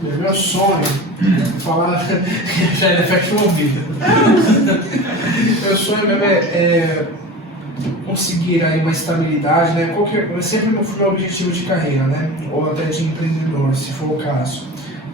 Meu sonho, falar, já fecha o ouvido. Meu sonho mesmo é conseguir aí uma estabilidade, né? Sempre foi meu objetivo de carreira, né? Ou até de empreendedor, se for o caso.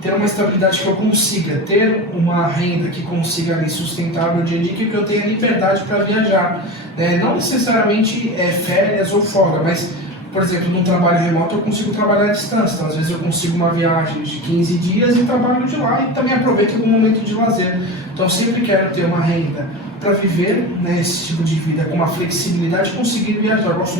Ter uma estabilidade que eu consiga, ter uma renda que consiga me sustentar no dia a dia, que eu tenha liberdade para viajar. Né? Não necessariamente férias ou folga, mas por exemplo, num trabalho remoto eu consigo trabalhar à distância, então às vezes eu consigo uma viagem de 15 dias e trabalho de lá e também aproveito algum momento de lazer. Então eu sempre quero ter uma renda para viver, né, esse tipo de vida com uma flexibilidade e conseguir viajar. Eu gosto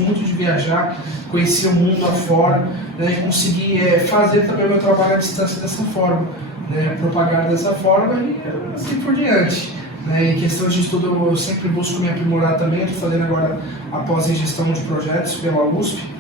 muito de viajar, conhecer o mundo afora, né, e conseguir fazer também o meu trabalho à distância dessa forma, né, propagar dessa forma e assim por diante. Em questão de estudo eu sempre busco me aprimorar também, estou fazendo agora a pós em gestão de projetos pela USP,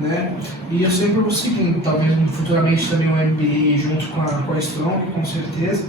né? E eu sempre vou seguindo, talvez futuramente também um MBA junto com a Strong, com certeza.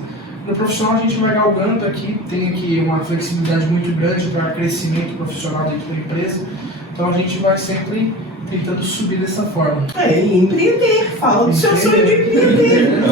No profissional a gente vai galgando aqui, tem aqui uma flexibilidade muito grande para crescimento profissional dentro da empresa, então a gente vai sempre tentando subir dessa forma. Empreender, fala do seu sonho de empreender.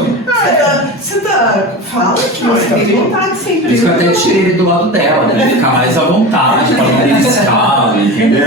Fala que você tem vontade sempre. Por isso que eu até tirei ele do lado dela, né? Ficar mais à vontade, para não beliscado, entendeu?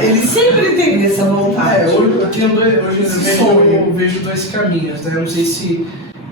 Ele sempre tem essa vontade. Hoje eu vejo dois caminhos, né? Eu não sei se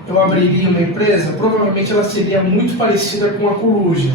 eu abriria uma empresa, provavelmente ela seria muito parecida com a Coruja.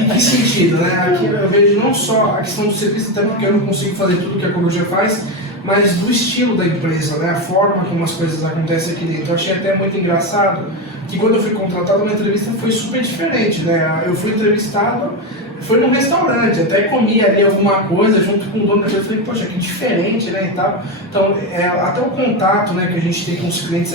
Em que sentido, né? Aqui eu vejo não só a questão do serviço, até porque eu não consigo fazer tudo que a Coruja faz, mas do estilo da empresa, né? A forma como as coisas acontecem aqui dentro. Eu achei até muito engraçado que quando eu fui contratado, uma entrevista foi super diferente, né? Eu fui entrevistado, foi num restaurante, até comi ali alguma coisa junto com o dono da empresa, falei, poxa, que diferente, né, e tal. Então, até o contato, né, que a gente tem com os clientes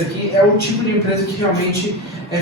aqui é o tipo de empresa que realmente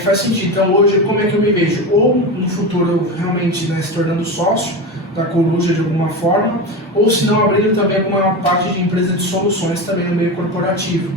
faz sentido. Então, hoje, como é que eu me vejo? Ou no futuro eu realmente, né, se tornando sócio da Coruja de alguma forma, ou se não, abrindo também alguma parte de empresa de soluções também no meio corporativo.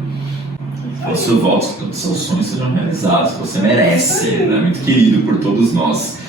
O seu voto, todos os seus sonhos sejam realizados, você merece, né? Muito querido por todos nós.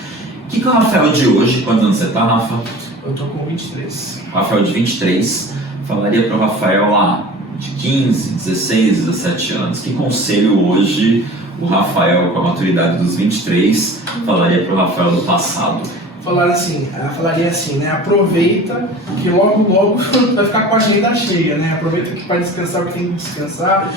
O que é o Rafael de hoje? Quantos anos você está, Rafa? Eu tô com 23. Rafael de 23, falaria para o Rafael lá de 15, 16, 17 anos. Que conselho hoje o Rafael, com a maturidade dos 23, falaria para o Rafael do passado? Falaria assim, né? Aproveita que logo vai ficar com a agenda cheia, né? Aproveita que para descansar o que tem que descansar,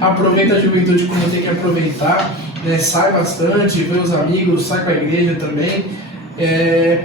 aproveita a juventude como tem que aproveitar, né? Sai bastante, vê os amigos, sai com a igreja também,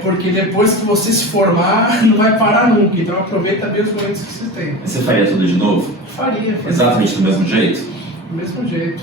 porque depois que você se formar não vai parar nunca, então aproveita bem os momentos que você tem. Você faria tudo de novo? Faria. Exatamente do mesmo jeito? Do mesmo jeito.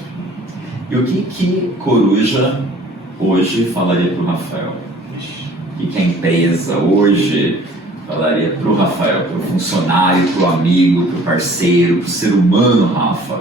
E o que Coruja hoje falaria para o Rafael? O que a empresa hoje falaria para o Rafael, para o funcionário, para o amigo, para o parceiro, para o ser humano, Rafa?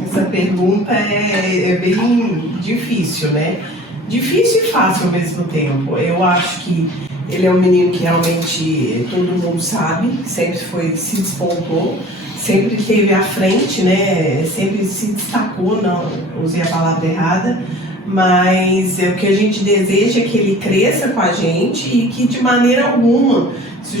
Essa pergunta é bem difícil, né? Difícil e fácil ao mesmo tempo. Eu acho que ele é um menino que realmente todo mundo sabe, sempre se despontou, sempre esteve à frente, né? Sempre se destacou, não usei a palavra errada. Mas o que a gente deseja é que ele cresça com a gente e que de maneira alguma, isso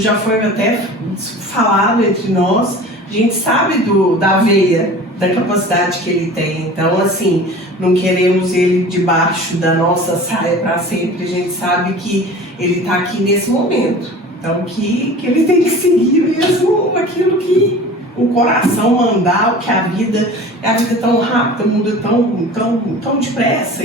já foi até falado entre nós, a gente sabe da veia da capacidade que ele tem. Então, assim, não queremos ele debaixo da nossa saia para sempre. A gente sabe que ele está aqui nesse momento. Então, que ele tem que seguir mesmo aquilo que o coração mandar, o que a vida é tão rápida, muda tão depressa.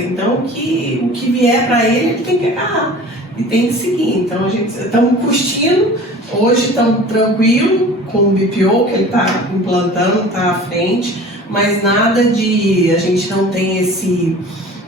Então, que o que vier para ele tem que agarrar e tem que seguir. Então, a gente estamos curtindo. Hoje estamos tranquilos com o BPO que ele está implantando, está à frente, mas nada de... A gente não tem esse...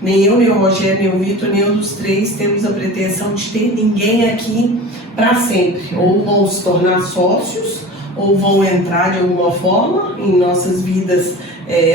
Nem eu, nem o Rogério, nem o Vitor, nenhum dos três temos a pretensão de ter ninguém aqui para sempre. Ou vão se tornar sócios, ou vão entrar de alguma forma em nossas vidas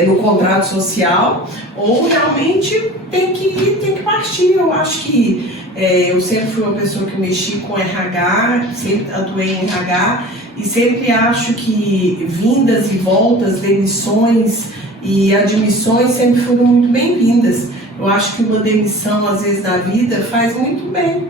no contrato social, ou realmente tem que partir. Eu acho que eu sempre fui uma pessoa que mexi com RH, sempre atuei em RH, e sempre acho que vindas e voltas, demissões e admissões sempre foram muito bem-vindas. Eu acho que uma demissão, às vezes, na vida faz muito bem,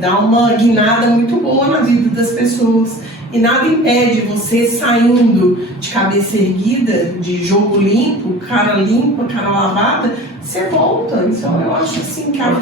dá uma guinada muito boa na vida das pessoas. E nada impede você saindo de cabeça erguida, de jogo limpo, cara limpa, cara lavada, você volta. Então eu acho assim que a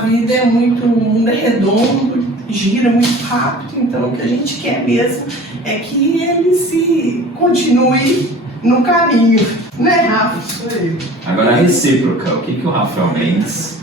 vida é muito, o mundo é redondo, gira muito rápido, então o que a gente quer mesmo é que ele se continue no caminho, né, Rafa? Isso aí. Agora a recíproca, o que o Rafael Mendes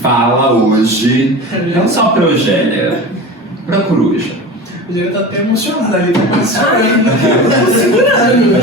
fala hoje, não só para a Eugélia, para a Coruja? O Eugélia tá até emocionado ali, tá segurando.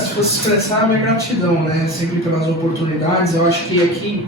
Se fosse expressar a minha gratidão, né, sempre pelas oportunidades, eu acho que aqui,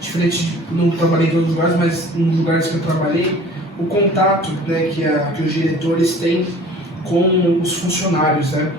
diferente de, não trabalhei em todos os lugares, mas nos lugares que eu trabalhei, o contato, né, que os diretores têm com os funcionários, né,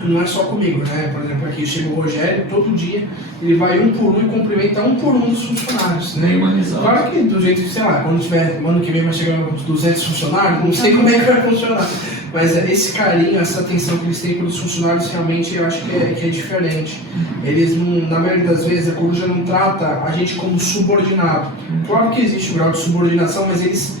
não é só comigo, né? Por exemplo, aqui chega o Rogério, todo dia ele vai um por um e cumprimenta um por um dos funcionários, né? Claro que do jeito que, sei lá, quando tiver, ano que vem vai chegar uns 200 funcionários, não sei como é que vai funcionar, mas esse carinho, essa atenção que eles têm pelos funcionários, realmente eu acho que é diferente. Eles não, na maioria das vezes, a Coruja não trata a gente como subordinado. Claro que existe um grau de subordinação, mas eles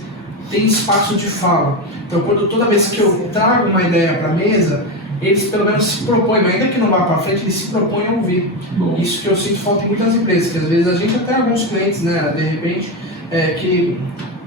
têm espaço de fala. Então, toda vez que eu trago uma ideia para a mesa, eles pelo menos se propõem, ainda que não vá para frente, eles se propõem a ouvir. Bom. Isso que eu sinto falta em muitas empresas, que às vezes a gente até alguns clientes, né, de repente, que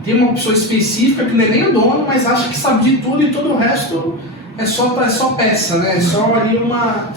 tem uma pessoa específica que não é nem o dono, mas acha que sabe de tudo e todo o resto é só peça, né? É só ali uma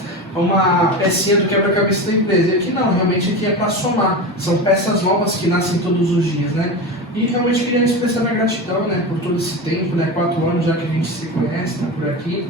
pecinha do quebra-cabeça da empresa. E aqui não, realmente aqui é para somar. São peças novas que nascem todos os dias, né? E realmente queria expressar minha gratidão, né, por todo esse tempo, né, 4 anos já que a gente se conhece, tá por aqui.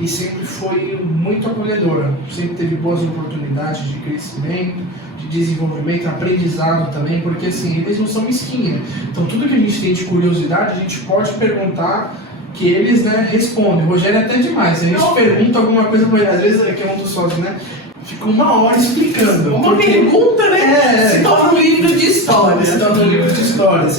E sempre foi muito acolhedora, sempre teve boas oportunidades de crescimento, de desenvolvimento, aprendizado também, porque assim, eles não são mesquinhos. Então tudo que a gente tem de curiosidade, a gente pode perguntar, que eles, né, respondem. O Rogério é até demais, a gente pergunta alguma coisa para ele, às vezes aqui é um dos sócios, né? Fica 1 hora explicando. Uma pergunta, né? Se torna um livro de histórias. Se torna um livro de histórias.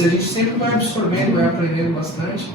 E a gente sempre vai absorvendo, vai aprendendo bastante.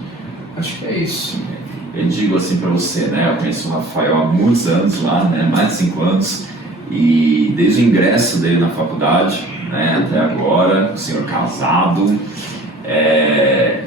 Acho que é isso. Eu digo assim para você, né? Eu conheço o Rafael há muitos anos lá, né? Mais de 5 anos. E desde o ingresso dele na faculdade, né? Até agora, o senhor casado.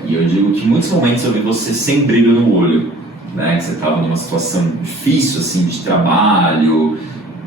E eu digo que em muitos momentos eu vi você sem brilho no olho, né? Que você estava numa situação difícil, assim, de trabalho,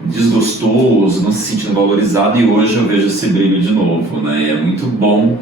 desgostoso, não se sentindo valorizado, e hoje eu vejo esse brilho de novo, né? E é muito bom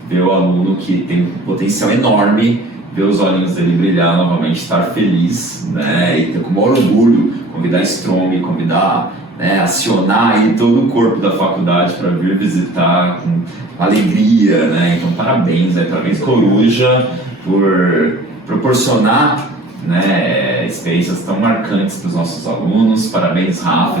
ver o aluno que tem um potencial enorme, ver os olhinhos dele brilhar novamente, estar feliz, né? E ter com o maior orgulho convidar a Strong, convidar, né, acionar aí todo o corpo da faculdade para vir visitar com alegria, né? Então parabéns, né? Parabéns Coruja por proporcionar, né, experiências tão marcantes para os nossos alunos. Parabéns, Rafa,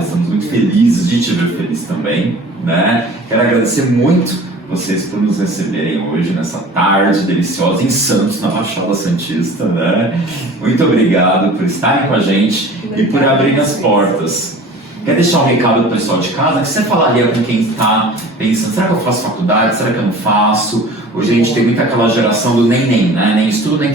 estamos muito felizes de te ver feliz também, né? Quero agradecer muito vocês por nos receberem hoje, nessa tarde deliciosa em Santos, na Baixada Santista, né? Muito obrigado por estarem com a gente e por abrirem as portas. Quer deixar um recado do pessoal de casa? O que você falaria com quem está pensando, será que eu faço faculdade, será que eu não faço? Hoje a gente tem muito aquela geração do nem, né? Nem estudo, nem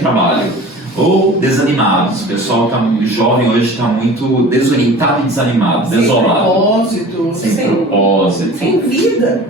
trabalho. Ou desanimados. O pessoal jovem hoje está muito desorientado e desanimado, desolado. Sem propósito. Sem propósito. Sem vida.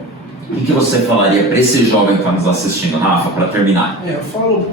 O que você falaria para esse jovem que está nos assistindo, Rafa, para terminar? Eu falo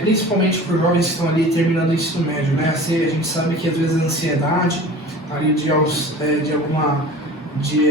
principalmente para os jovens que estão ali terminando o ensino médio, né? Assim, a gente sabe que às vezes a ansiedade ali de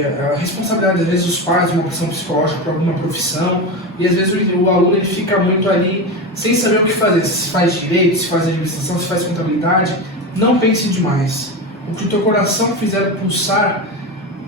a responsabilidade às vezes dos pais, uma pressão psicológica para alguma profissão, e às vezes o aluno ele fica muito ali sem saber o que fazer, se faz direito, se faz administração, se faz contabilidade. Não pense demais. O que o teu coração fizer pulsar,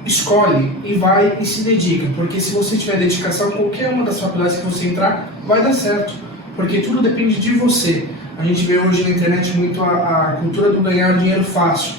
escolhe e vai e se dedica, porque se você tiver dedicação, qualquer uma das faculdades que você entrar vai dar certo, porque tudo depende de você. A gente vê hoje na internet muito a cultura do ganhar dinheiro fácil.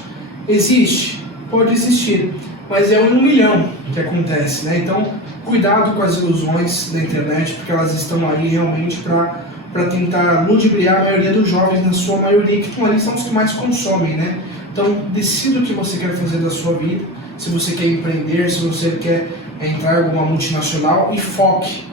Existe, pode existir, mas é 1 milhão que acontece, né? Então, cuidado com as ilusões da internet, porque elas estão aí realmente para tentar ludibriar a maioria dos jovens, na sua maioria, que estão ali, são os que mais consomem, né? Então, decida o que você quer fazer da sua vida, se você quer empreender, se você quer entrar em alguma multinacional, e foque.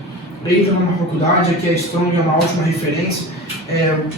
Entra numa faculdade, aqui a Strong é uma ótima referência.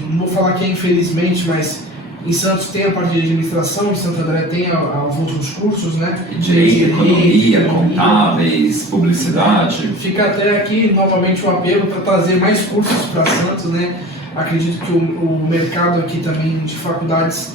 Não vou falar que infelizmente, mas em Santos tem a parte de administração, em Santo André tem os outros cursos, né? Direito, economia, contábeis, publicidade. Fica até aqui novamente o apelo para trazer mais cursos para Santos, né? Acredito que o mercado aqui também de faculdades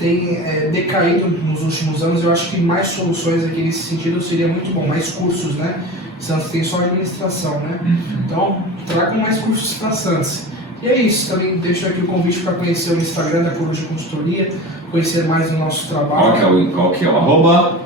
tem decaído nos últimos anos. Eu acho que mais soluções aqui nesse sentido seria muito bom, mais cursos, né? Santos tem só administração, né? Então, tragam mais cursos para Santos. E é isso, também deixo aqui o convite para conhecer o Instagram da Coruja Consultoria, conhecer mais do nosso trabalho. Qual que é o arroba?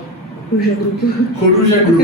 Coruja Grupo.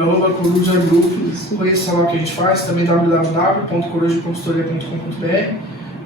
Arroba Coruja Grupo. Conheça lá o que a gente faz, também www.corujaconsultoria.com.br,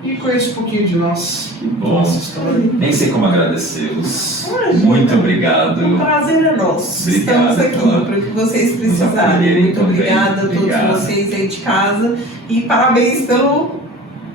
e conheça um pouquinho de nós, nossa história. Nem sei como agradecê-los. Muito obrigado. O prazer é nosso. Obrigado, Estamos aqui para o que vocês precisarem. Muito obrigada a todos vocês aí de casa e parabéns pelo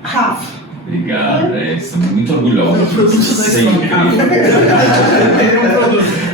Rafa. Obrigado, estamos muito orgulhosos. Sempre.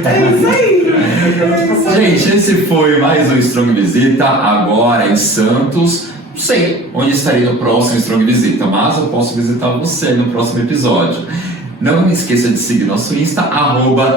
É isso aí. Gente, esse foi mais um Strong Visita, agora em Santos. Não sei onde estarei no próximo Strong Visita, mas eu posso visitar você no próximo episódio. Não esqueça de seguir nosso Insta,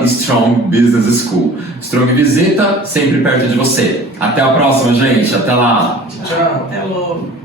@Strong Business School. Strong Visita, sempre perto de você. Até a próxima, gente. Até lá. Tchau. Até logo.